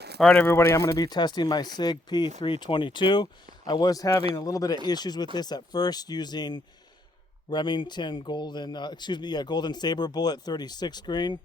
All right, everybody, I'm going to be testing my Sig P322. I was having a little bit of issues with this at first using Remington Golden Saber Bullet 36 grain,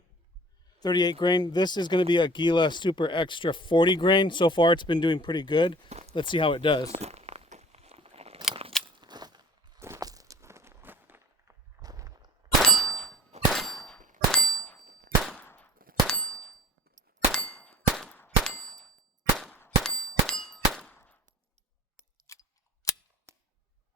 38 grain. This is going to be a Aguila Super Extra 40 grain. So far, it's been doing pretty good. Let's see how it does.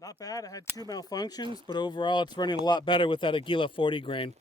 Not bad. I had two malfunctions, but overall it's running a lot better with that Aguila 40 grain.